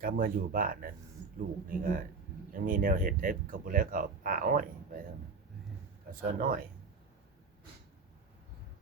กลับมาอยู่บ้านนั่นลูกนี่ก็ยังมีแนวเฮ็ดได้ก็บ่แล้วเขาป่าอ้อยไปทางนั้นเขาสวนอ้อย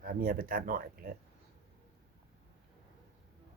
พาเมียไปตัดอ้อยไปแล้ว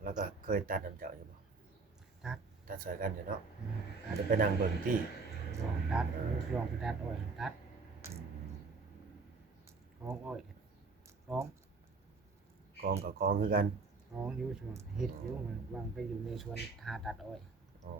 แล้วก็เคยตัดนำเจ้าอยู่บ่ ตัดตัดซอยกันอยู่เนาะตัดจะไปนั่งเบิ่งติตัดลองไปตัดอ้อยตัดของอ้อยของกองกับกองคือกันของอยู่สวนเฮ็ดอยู่มันวางไปอยู่ในสวนหาตัดอ้อย อ๋อ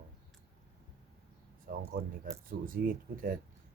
สองคนนี่ก็สู้ชีวิตผู้แต่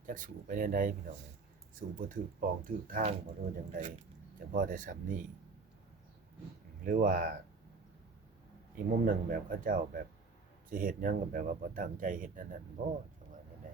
จักสู้ไปแนวใดพี่น้องเอ้ยสู้บ่ถูกปองถูกทางบ่โดนจังใดจังพอได้ส่ำนี้หรือว่าอีกมุมหนึ่งแบบเขาเจ้าแบบสิเฮ็ดหยังก็แบบว่าบ่ตั้งใจเฮ็ดนั่นนั่นบ่ประมาณนั้นแหละ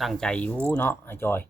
ตั้งใจอยู่เนาะไอ้จอย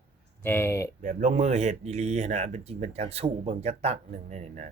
แต่ แบบลงมือเฮ็ดอีหลีหั้นนะเป็นจริงเป็นจังสู้เบิ่งจักตั้งหนึงนี่นะ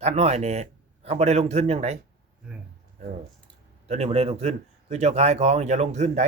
ตัดน้อยนี่เฮาบ่ได้ลงทุนหยังได อืม เออตัวนี้บ่ได้ลงทุนคือเจ้าขายของอย่าลงทุนได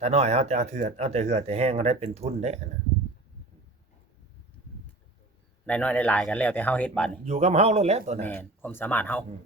ตัดน้อยเฮาจะเอาเถือดเอาแต่เหือดแต่แห้งเอาได้เป็นทุนเด้อันน่ะ ได้น้อยได้หลายกันแล้วแต่เฮาเฮ็ดบัดนี้ อยู่กับเฮาโลดแล้วตัวนั้น แม่นความสามารถเฮา อืม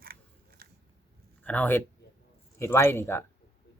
คันเฮาเฮ็ดไว้นี่ก็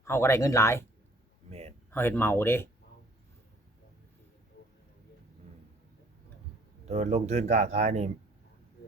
เฮาก็ได้เงินหลาย แม่น เฮาเฮ็ดเหมาเด้ อืมตัวลงทุนค้าขายนี่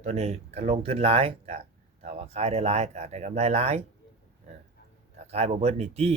ตัวนี้คันลงทุนหลายก็ถ้าว่าขายได้หลายก็ได้กำไรหลายถ้าขายบ่เบิดนี่ตี้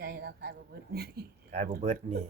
ใจเราขายบ่เบิด ขายบ่เบิดนี่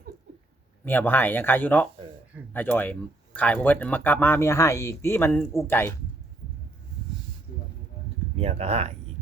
เมียบ่ให้ยังขายอยู่เนาะ เออ ไอ้จอยขายบ่เบิดมากลับมาเมียให้อีกที่มันอุกใจ เมียก็หาอีก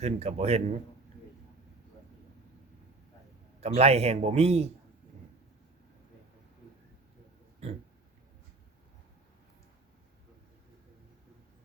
ทุนก็บ่เห็นกำไรแฮงบ่มี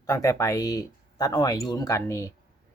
ตั้งแต่ไปตัดอ้อยอยู่นำกันนี่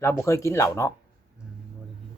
เราบ่เคยกินเหล้าเนาะ บ่ได้กิน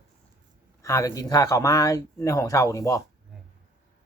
หาก็กินข้าวเข้ามาในห้องเช่านี่บ่ แม่น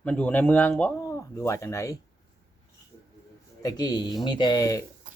มันอยู่ในเมืองบ่หรือว่าจังไดแต่กี้มีแต่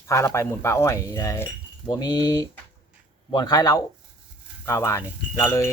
พาเราไปหมุนปลาอ้อยได้บ่มีบ่อนขายเหล้ากาวานี่เราเลย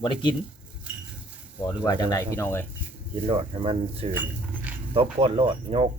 บ่ได้กินบ่หรือว่าจังไดพี่น้องเอ้ย กินโลดให้มันซื่นตบก้นโลดยก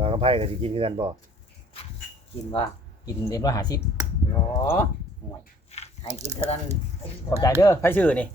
ว่ากับไผก็สิกินคือกันบ่ กินว่า กินเต็ม150 เนาะห่วยให้กินเท่านั้น ขอบใจเด้อไผชื่อนี่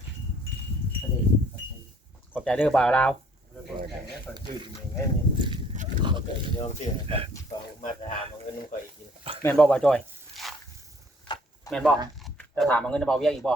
ขอบใจเด้อบ่าวลาว แม่นบ่บ่าวจอยแม่นบ่จะถามเอาเงินจะเบาเวียกอีกบ่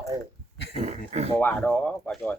บ่ว่าดอกบ่าวจอย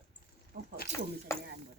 ต้องขอคุมสัญญาณบ่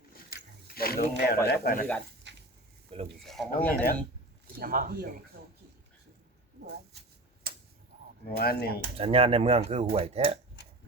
ได้ บ่มีบ่แล้วกันกัน ก็ลงใส่ ของเวียกนี่ น้ำมัน เดียวโซกิ เมื่อวานนี่ สัญญาณในเมืองคือห่วยแท้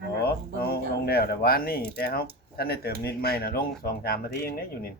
อ๋อเอาลงแล้วแต่วานนี่แต่เฮาท่านได้เติมนิดใหม่น่ะลง 2-3 นาทีเองเด้อยู่นี่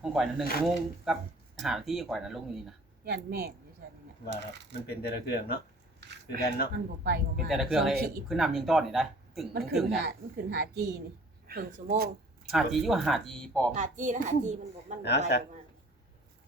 ของข่อยนั้น1ชั่วโมงกับ5นาทีข่อยนั้นลงนี่นะ ยันแม่อยู่ซั่นนี่ ว่าครับมันเป็นแต่ละเครื่องเนาะคือกันเนาะ มันบ่ไปบ่ เป็น มา แต่ละเครื่องเลยคือน้ำยิงต้อนนี่ได้ตึง มัน ตึ ขึ้น ง หามันขึ้นหาจีนี่ครึ่งชั่วโมง 5G อยู่ 5G ปลอม หาจีแล้วหาจีมันบ่ไปบ่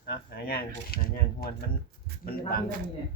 มา หาย่างพวกหาย่างฮวนมัน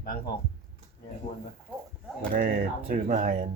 บางห้องย่างฮวนบ่ บ่ได้ซื้อมาให้อัน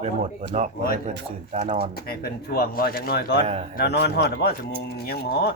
ไปหมดเพิ่นเนาะบ่ให้เพิ่นตื่นตานอน ให้เพิ่นช่วงรอจักหน่อยก่อน เรานอนฮอดบ่ชั่วโมงยังบ่ฮอด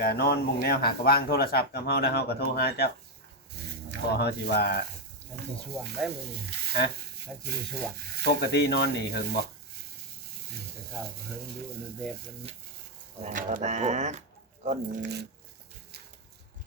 ก็นอนมุงแนวหากระวางโทรศัพท์กับเฮาแล้วเฮาก็โทรหาเจ้าพอเฮาสิว่า มันสิช่วงได้มื้อนี้ ฮะ มันสิได้ช่วง ปกตินอนนี่เฮิงบ่ แต่ข้าวก็เฮิงอยู่ในแบบมัน ก็นะก้น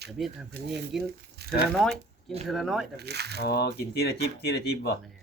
ตะบิดทางเพิ่นยิงกินเทื่อละน้อยกินเทื่อละน้อยตะบิด อ๋อกินทีละจิบบ่ แม่น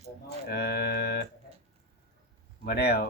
เออบ่ได้เอา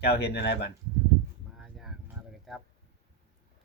เจ้าเห็นอะไรบัด มาย่างมาแล้วก็จับ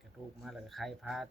กระทูกมาแล้วก็ไข่พาด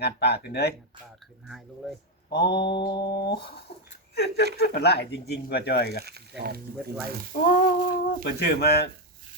งัดปากขึ้นเลย งัดปากขึ้นหายลงเลย โอ้หลายจริงๆกว่าจอยก็ แต่มันเบิดไว โอ้เพิ่นชื่อมา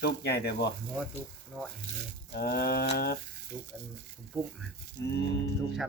ตุกใหญ่แต่บ่ หัวตุกน้อยนี่ เออ ตุกอันปุ้ม อืม ๆตุกช้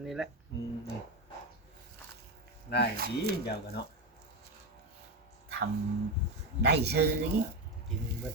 ำนี่แหละ อืมได้ดีเจ้าก็เนาะ ทำได้ซื้อ กินเบิด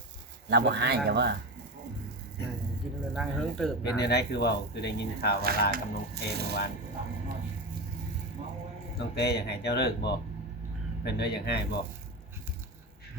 เราบ่ให้จะว่า กินแล้วนั่งเฮิงตื่น เป็นจังไดคือเว้าคือได้ยินข่าวว่าลากับน้องเอเมื่อวานน้องเต้อยากให้เจ้าเลิกบ่เพิ่นเด้ออยากให้บ่ ใ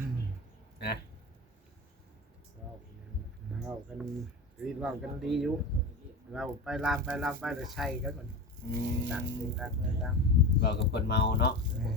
นะ เว้ากันรีดเว้ากันดีอยู่เว้าไปลามไปแล้วใช่กันมัน อืม ดังดัง เรากับคนเมาเนาะอืม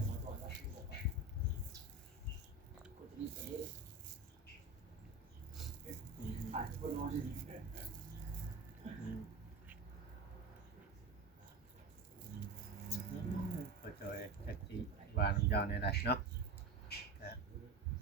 ก็จอยแท็กซี่วานเจ้าในไรเนาะ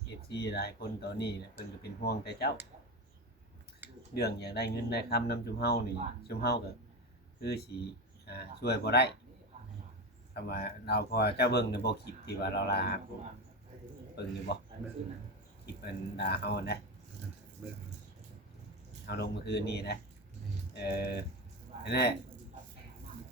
เอฟซีหลายคนตอนนี้เนี่ยเพิ่นก็เป็นห่วงแต่เจ้าเรื่องอยากได้เงินได้คำนำชุมเฮานี่ชุมเฮาก็คือสิช่วยบ่ได้ทำไมเราพอเจ้าเบิ่งในบ่คลิปที่ว่าเราลาเบิ่งอยู่บ่คลิปเป็นด่าเฮาได้เฮาลงเมื่อคืนนี้นะนั่นแหละ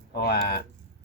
เพราะว่า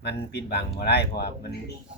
มันปิดบังบ่ได้เพราะว่ามัน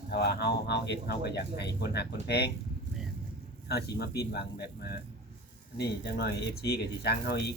ถ้าว่าเฮาเฮ็ดเฮาก็อยากให้คนหักคนแพงเฮาสิมาปิดบังแบบมานี่จังหน่อย FC ก็สิชังเฮาอีก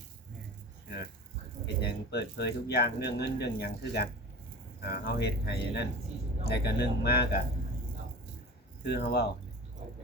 เฮ็ดหยังเปิดเผยทุกอย่างเรื่องเงินเรื่องหยังคือกันเฮาเฮ็ดให้นั่นแต่ก็นึงมากอ่ะคือเฮาเว้า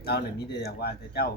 เราเนี่ยมีแต่อยากว่าแต่เจ้า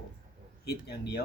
คิดอย่างเดียว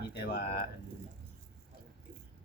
มีแต่ว่า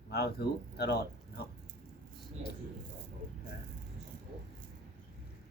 เมาทุกตลอดเนาะ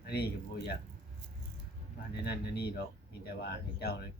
อันนี้ก็บ่อยากว่าในนั้นในนี่ดอกมีแต่ว่าให้เจ้าเลย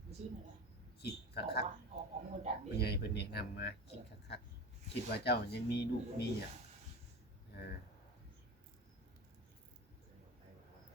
คิดคักๆผู้ใหญ่เพิ่นแนะนำมาคิดคักๆคิดว่าเจ้ายังมีลูกมีหยัง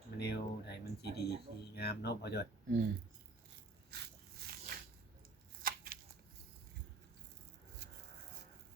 มันแนวใดมันสิดีสิงามเนาะพ่อจ้อย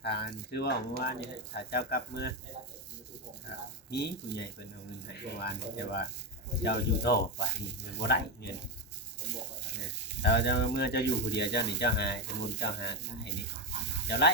การคือว่าเมื่อวานนี่ถ้าเจ้ากลับเมื่อนี้ผู้ใหญ่เพิ่นเอาเงินให้เมื่อวานนี่แต่ว่าเจ้าอยู่โตว่านี่เงินบ่ได้เงินถ้าเจ้าเมื่อเจ้าอยู่ผู้เดียวเจ้านี่เจ้าหาสมมุติเจ้าหาให้นี่เจ้าไล่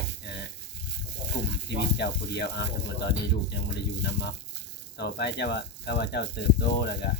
กลุ่มชีวิตเจ้าผู้เดียวสมมุติตอนนี้ลูกยังบ่ได้อยู่นำเนาะต่อไปเจ้าว่าถ้าว่าเจ้าเติบโตแล้วก็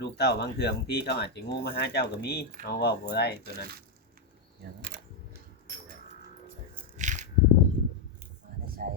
ลูกเต้าบางเทื่อบางทีเขาอาจจะงูมาหาเจ้าก็มีเฮาเว้าบ่ได้ตัวนั้น มาได้ใส่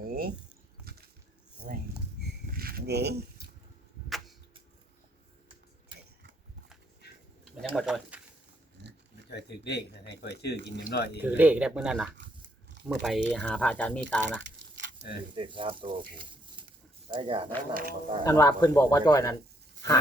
โอ้ยดี มันยังบ่จอย ไม่ใช่ถือเลขให้คอยชื่อกินนิดหน่อยเอง ถือเลขได้มื้อนั้นน่ะเมื่อไปหาพระอาจารย์มีตานะ เด็ก5ตัวผู้ได้อย่านั้นน่ะบ่ตาย นั่นว่าเพิ่นบอกว่าจอยนั้น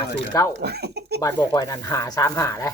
509บัดบอกข่อยนั้น535ได้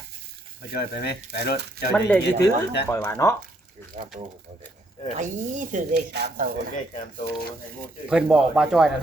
มาจอยไปไหมไปรถ มันได้ถือข่อยว่าเนาะ เด็ก5ตัวผู้เขาเด็ก ไอ้ถือเลข3ตัว เลขตามโตให้งูชื่อ เพิ่นบอกว่าจอยนั้น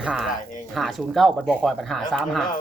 509บัดบอกข่อยมัน535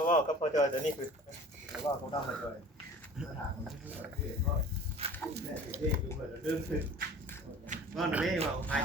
ว่าก็พอจอยตัวนี้คือว่าเขาต้องมาจอยก้อนเล่ว่าใคร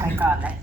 ไปก่อนแล้ว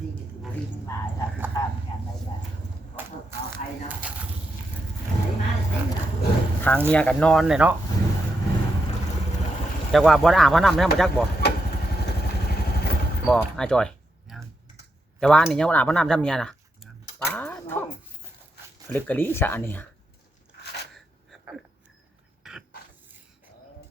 นี่คือวิ่งหลายหลักข้ามกันได้แบบขอโทษขออภัยเนาะทางเมียกันนอนเลยเนาะจักว่าบ่ได้อาบน้ำบ่จักบ่อ้ายจอยแต่ว่านี่ยังบ่อาบน้ำจำเมียน่ะป๊าดเนาะลึกกะลีซะอันนี้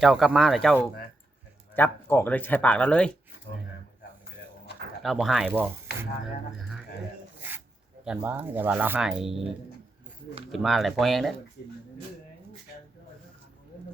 เจ้ากลับมาแล้วเจ้าจับกอกเลยใช้ปากเราเลยเราบ่หายบ่ยันว่าเราหายกินมาอะไรพอแห้งเด้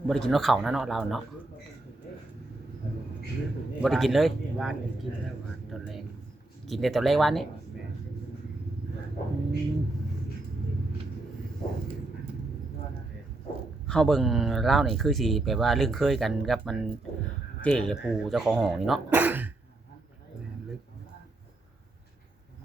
บ่ได้กินข้าวนะเนาะเราเนาะบ่ได้กินเลย วานกินแล้ววานตอนแรก กินแต่ตอนแรกวันนี้เฮาเบิ่งเล่านี่คือสิแบบว่าเรื่องเคยกันกับมันเจ๊ผู้เจ้าของห้องนี่เนาะ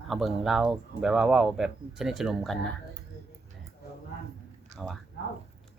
เฮาเบิ่งเล่าแบบว่าเว้าแบบสนิทสนมกันนะเอาว่า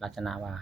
ลักษณะว่า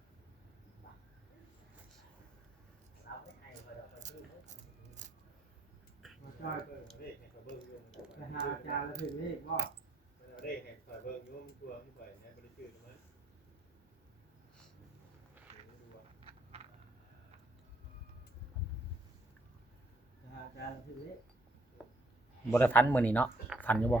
บ่ได้พันมื้อนี้เนาะพันอยู่บ่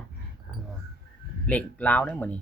เหล็กลาวเด้อมื้อนี้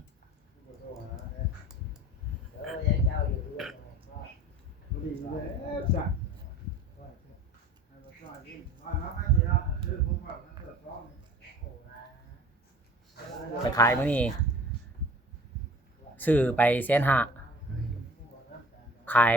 ไปขายมื้อนี้ ซื้อไป150,000ขาย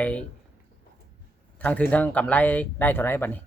ทั้งทุนทั้งกำไรได้เท่าไหร่บัดนี้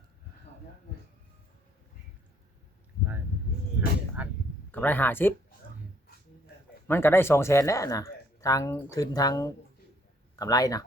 ได้พัน กำไร50มันก็ได้200,000แล้วนะทางทุนทางกำไรนะ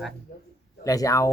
พัน แล้วสิเอา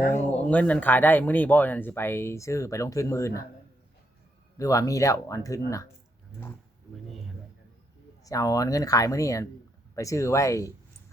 เงินนั้นขายได้มื้อนี้บ่นั่นสิไปซื้อไปลงทุนมื้ออื่นน่ะหรือว่ามีแล้วอันทุนน่ะ มื้อนี้ สิเอาเงินขายมื้อนี้นั่นไปซื้อไว้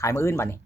ขายมื้ออื่นบัดนี้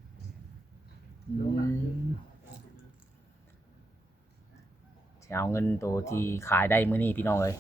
สิเอาเงินตัวที่ขายได้มื้อนี้พี่น้องเอ้ย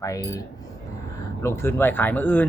ไปลงทุนไว้ขายมื้ออื่น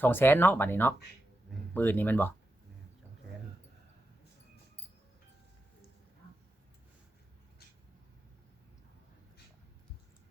200,000เนาะบัดนี้เนาะมื้ออื่นนี่แมันบ่ 200,000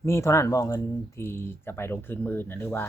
มีเท่านั้นบ่เงินที่จะไปลงทุนมื้ออื่นน่ะหรือว่า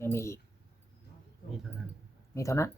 ยังมีอีก มีเท่านั้น มีเท่านั้น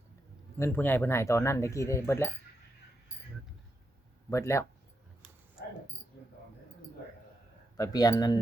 เงินผู้ใหญ่เพิ่นให้ตอนนั้นตะกี้ได้เบิดแล้วไปเปลี่ยนนั่น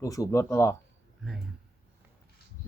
ลูกสูบรถมาบ่ แม่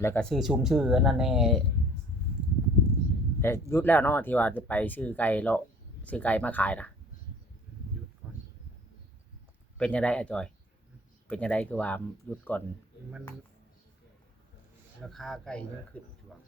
แล้วก็ชื่อชื่ออันนั้นแน่แต่หยุดแล้วเนาะที่ว่าจะไปชื่อไก่เลาะชื่อไก่มาขายนะ หยุดก่อน เป็นจังได๋อะจอย เป็นจังได๋คือว่าหยุดก่อน มันราคาไก่ยังขึ้นช่วง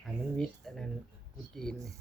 ให้มันวิทย์อันนั้นกูจีนนี่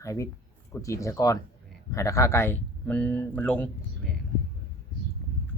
ให้วิทย์กูจีนซะก่อน แม่ ให้ราคาไก่มันลง แม่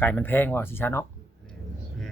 ไก่มันแพงว่าสิซะเนาะ แม่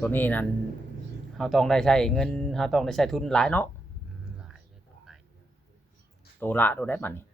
ตัวนี้นั่นเฮาต้องได้ใช้เงินเฮาต้องได้ใช้ทุนหลายเนาะ หลายเลยต่อไป ตัวละตัวได้บัดนี้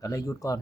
ก็เลยหยุดก่อน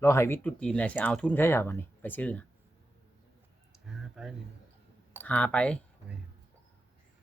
เราให้วิทย์ตุจีนแหละสิเอาทุนใช้จ้ะบัดนี้ไปซื้อน่ะ ไปนี่ หาไป แม่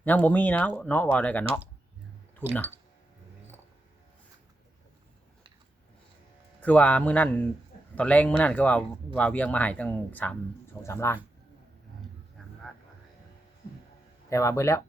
ยังบ่มีนะเนาะว่าได้กันเนาะทุนน่ะ คือว่ามื้อนั้นตอนแรกมื้อนั้นคือว่าเวียงมาให้ตั้ง2-3 ล้าน 3 ล้าน แต่ว่าเบิดแล้ว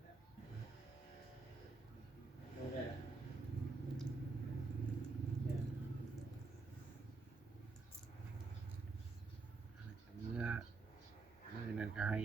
เมื่อนั้นก็ให้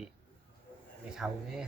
ไม่เท่านี้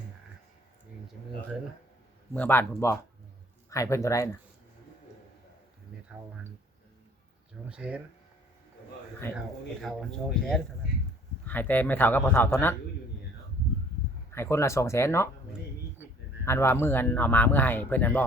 ยังจะมือเพิ่น เมื่อบ้านพุ่นบ่ให้เพิ่นเท่าใดน่ะ ไม่เท่าหัน200,000ไม่เท่าหัน200,000เท่านั้น ให้แต่ไม่เท่ากับบ่เท่าเท่านั้นให้คนละ200,000เนาะอันว่ามื้ออันเอามามื้อให้เพิ่นนั่นบ่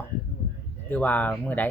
หรือว่ามื้อใด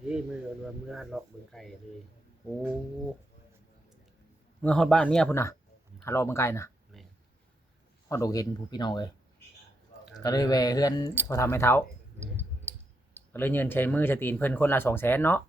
ที่มือรวมเมื่อเลาะเบิ่งไก่เลย โอ้เมื่อฮอดบ้านเมียพุ่นน่ะหาเลาะเบิ่งไกลน่ะ แม่ ฮอดดงเห็นผู้พี่น้องเอ้ยก็เลยแวะเฮือนพอทำให้เฒ่าก็เลยยืนใช้มือใช้ตีนเพิ่นคนละ200,000เนาะ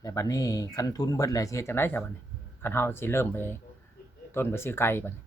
แล้วบัดนี้คันทุนเบิดแล้วสิเฮ็ดจังได๋ซะบัดนี้คันเฮาสิเริ่มไปต้นไปซื้อไก่บัดนี้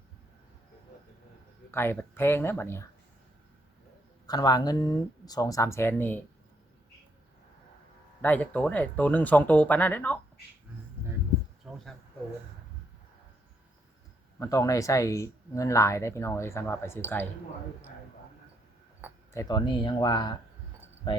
ไก่บัดแพงนะบัดนี้คันว่าเงิน 2-3 แสนนี่ได้จักโตได้โตหนึง2โตปานนั้นเด้เนาะ ได้2-3 ตัว มันต้องได้ใช้เงินหลายได้พี่น้องเอ้ยคันว่าไปซื้อไก่แต่ตอนนี้ยังว่าไป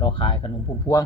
รอขายขนมพุ่มพวง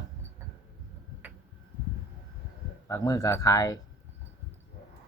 บางมื้อก็ขาย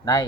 ได้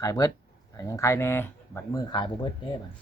ขายเบิดแต่ยังขายแน่บัดมื้อขายบ่เบิดเด้บัด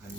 มัน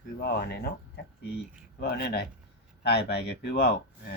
คือเว่าเนี่ยเนาะจักสิเว่าเนี่ยใดถ่ายไปก็คือเว่า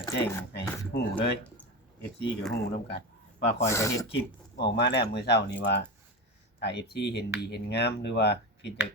แจ้งให้ฮู้เลย FC ก็ฮู้นํกันว่าคอยก็เฮ็ดคลิปออกมาแล้วมื้อเช้านี้ว่าถ้า FC เห็นดีเห็นงามหรือว่าคิดจะ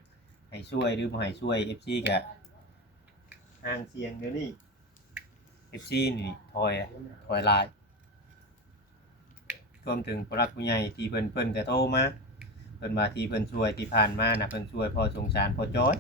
ให้ช่วยหรือบ่ให้ช่วย FC ก็ห่างเสียงเดี๋ยวนี้ FC นี่ถอยหลายรวมถึงผู้รักผู้ใหญ่ที่เพิ่นก็โทรมาเพิ่นว่าที่เพิ่นช่วยที่ผ่านมาน่ะเพิ่นช่วยพอสงสารพอจ้อย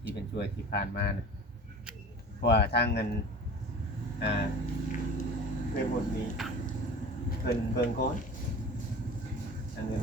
ที่เพิ่นช่วยที่ผ่านมาน่ะเพราะว่าทางเงินเคยบ่นนี้เพิ่นเบิ่งก่อนทางเงิน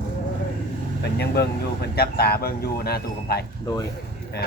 เพิ่นยังเบิ่งอยู่เพิ่นจับตาเบิ่งอยู่นะตู้กำไผ โดย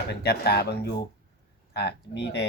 เพิ่นจับตาเบิ่งอยู่ถ้ามีแต่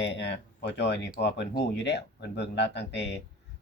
พอจอยนี่เพราะว่าเพิ่นฮู้อยู่แล้วเพิ่นเบิ่งเราตั้งแต่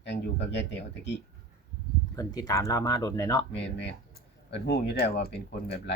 ยังอยู่กับยายเต๋วตะกี้ เพิ่นติดตามเรามาโดนเลยเนาะ แม่นๆเพิ่นฮู้อยู่แล้วว่าเป็นคนแบบไร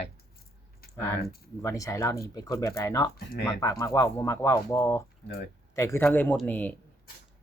วันนิสัยเรานี่เป็นคนแบบใดเนาะ แม่น มักปากมักเว้าบ่มักเว้าบ่ เลย แต่คือทางเอ้ยหมดนี่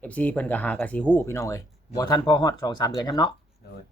FC เพิ่นก็หากะสิฮู้พี่น้องเอ้ยบ่ทันพอฮอด 2-3 เดือนครับเนาะ เลย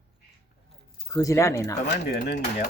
คือสิแล้วนี่นะ ประมาณเดือนหนึงนี่แล้ว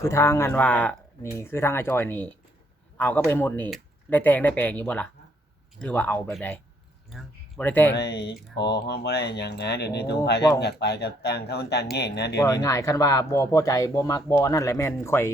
คือทางงานว่านี่คือทางอาจอยนี่ เอาก็ไปหมดนี่ ได้แต่งได้แปลงอยู่บ่ล่ะหรือว่าเอาแบบใด ยัง บ่ได้แต่ง บ่ได้ขอฮ้อมบ่ได้หยังนะเดี๋ยวนี้ โอ้ ตู้ไผ ว่า อยากไปกับต่างเขาต่างแง่งนะเดี๋ยว บ่ นี้ ง่ายคันว่าบ่พอใจบ่มักบ่นั่นแหละแม่นข่อย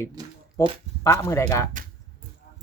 ปุ๊บปะมื้อใดก็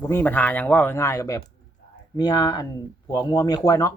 บ่มีปัญหาหยังเว้าง่ายๆก็แบบเมียอันผัวงัวเมียควายเนาะ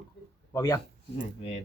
บ่เวียง แม่น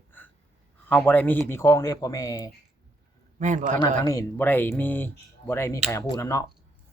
เฮาบ่ได้มีหิดมีคองเด้พ่อแม่ แม่นบ่ ทั้งนั้นทั้งนี้บ่ได้มีใครพูดนํเนาะ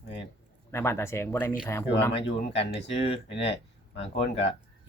แม่น ในบ้านตาแสงบ่ได้มีใคร คื พู อ ด ว่า นํ มาอยู่ร่วมกันในชื่อนี่แหละบางคนก็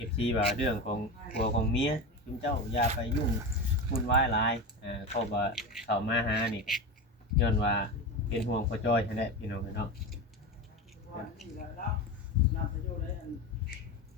FC ว่าเรื่องของผัวของเมียจุมเจ้าอย่าไปยุ่งวุ่นวายหลายเขาว่าเข้ามาหานี่ย้อนว่าเป็นห่วงพ่อจ้อยนั่นแหละพี่น้องเนาะ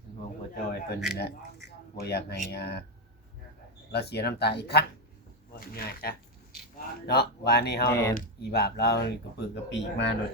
เป็นห่วงพ่อจ้อยเพิ่นนี่แหละบ่อยากให้เราเสียน้ำตาอีกครั้งบ่ง่ายจ้ะเนาะว่านี่เฮาอีบาปเรากระปึกกระปีกมาโดย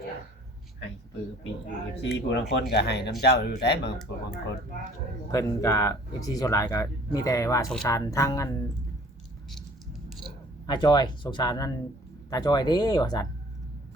ให้กระปึกกระปีกอยู่ FC ผู้บางคนก็ให้น้ำเจ้าอยู่ได้บางคน เพิ่นก็FC ส่วนหลายก็มีแต่ว่าสงสารทางอันอาจอยสงสารนั่นตาจอยเด้ว่าซั่น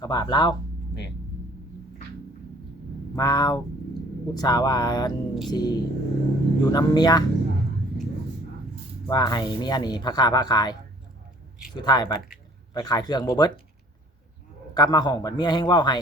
กระบาปลาว นี่ มาอุตส่าห์ว่าอันสิอยู่นำเมียว่าให้เมียนี่พาค้าพาขายสุดท้ายบัดไปขายเครื่องบ่เบิดกลับมาห้องบัดเมียแฮงเว้าให้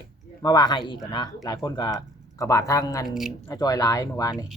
มาว่าให้อีกอะนะหลายคนก็กระบาดทางอันอาจอยหลายเมื่อวานนี่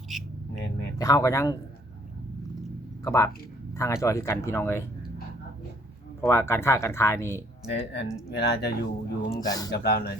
แม่น แต่เฮาก็ยังกระบาดทางอาจอยคือกันพี่น้องเอ้ยเพราะว่าการค้าการขายนี่ ๆในอันเวลาจะอยู่ร่วมกันกับเรานั่น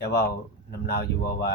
จะเว้านำเราอยู่ว่า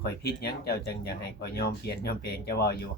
ข่อยผิดหยังเจ้าจังอยากให้ข่อยยอมเปลี่ยนยอมแปลงเจ้าเว้าอยู่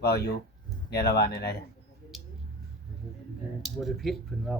เว้าอยู่เดี๋ยวละว่าในใดจ้ะ บ่ได้ผิดเพิ่นเว้า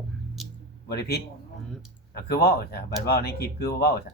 บ่ได้ผิด อืม คือเว้าจ้ะบัดเว้าในคลิปคือเว้าจ้ะ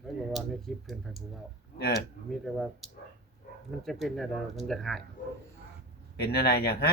แล้วบอกว่าในคลิปเพิ่นไผผู้เว้า มีแต่ว่ามันจะเป็นอะไรมันจะหาย เป็นอะไรอย่างให้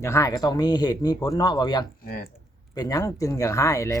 อย่างให้ก็ต้องมีเหตุมีผลเนาะว่าเวียงเป็นหยังจึงอยากให้เลย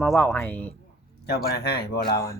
มาเว้าให้ เจ้าบ่ได้ให้บ่เราอัน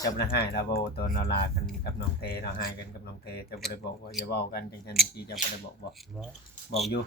เจ้าบ่ได้ให้เราบ่ตอนเราลากันกับน้องเทเราให้กันกับน้องเทเจ้าบ่ได้บอกว่าอย่าเว้ากันจังซั่นที่เจ้าบ่ได้บอก บ่ บอกอยู่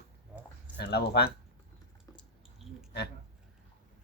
เราบ่ฟัง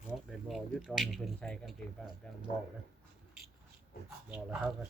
บอกได้บอกอยู่ตอนนี้เพิ่นใช้กันตีบ้างจังบอกเลยบอกแล้วเขาก็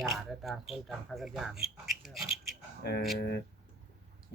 ย่าได้ต่างคนต่างพากันย่านะ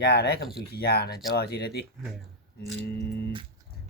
ยาได้คำสุชิยานะเจ้าเว้าสิได้ติ แม่น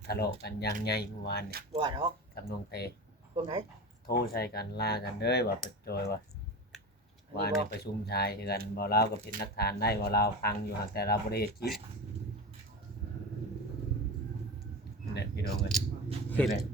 ทะเลาะกันอย่างใหญ่เมื่อวานนี่ ว่าดอก กับน้องเท คนไหน โทรใส่กันลากันเด้อว่าเปิดโจยว่าว่าในประชุมชายกันบ่เราก็เป็นหลักฐานได้ว่าเราฟังอยู่แต่เราบ่ได้เฮ็ดคลิปนั่นพี่น้องเอ้ย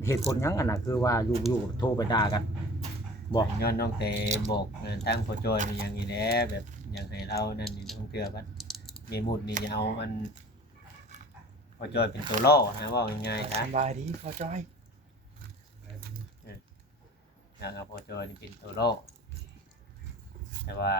เหตุผลหยังอันน่ะคือว่าอยู่โทรไปด่ากัน บอกย้อนน้องเตบอกตั้งโปรโจยมันอย่างนี้แหละแบบอย่างให้เรานั่นนี่น้องเตือบัดมีมุดนี่จะเอามันโปรโจยเป็นตัวล่อนะว่าง่ายๆ ส นะ บายดีพ่อจ้อย อยากเอาโปรโจยนี่เป็นตัวล่อแต่ว่า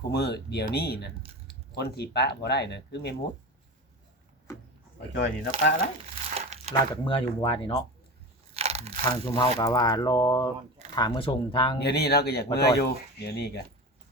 คู่มือเดียวนี้นะคนที่ปะบ่ได้นะคือเมมุดโปรโจยนี่เราปะได้ ลาจากเมื่ออยู่เมื่อวานนี่เนาะทางชุมเฮาก็ว่ารอถามเมื่อชงทาง เดี๋ยวนี้เราก็อยากเมื่ออยู่เดี๋ยวนี้ก็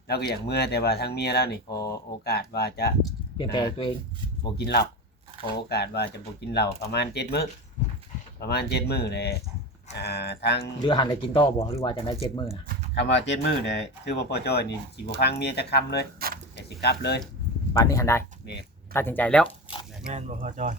เราก็อยากเมื่อแต่ว่าทั้งเมียแล้วนี่พอโอกาสว่าจะ เปลี่ยนแปลงตัวเอง บ่กินเหล้าพอโอกาสว่าจะบ่กินเหล้าประมาณ7 มื้อเลยทาง เรือหันได้กินต่อบ่หรือว่าจะได้7มื้อน่ะ คำว่า7 มื้อเนี่ยคือว่าพ่อจ้อยนี่สิบ่ฟังเมียจะค้ำเลยแต่สิกลับเลย ปานนี้หันได้ แม่ ถ้าจริงใจแล้ว แม่นบ่พ่อจ้อย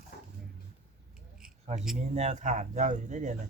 ขอสิมีแนวถามเจ้าอยู่ได้เดี๋ยวเลย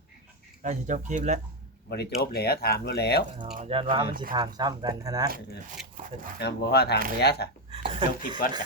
เราสิจบคลิปแล้ว บ่ได้จบแล้วถามแล้ว ยันว่ามันสิถามซ้ำกันนะ บ่ว่าถามระยะซะจบคลิปก่อนจ้ะ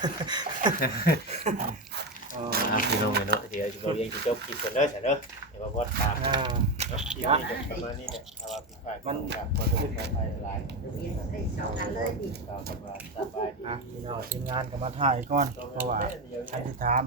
พี่น้องเนาะเดี๋ยวสิบ่ยังสิจบคลิปก่อนเด้อจ้ะเด้อเดี๋ยวบ่ถามเนาะคลิปนี้ก็ประมาณนี้แหละถ้าว่าผิดพลาดมันกับคนที่มาไปหลาย สองกันเลยดิ สบายดี พี่น้องทีมงานก็มาถ่ายก่อนเพราะว่าใครสิถาม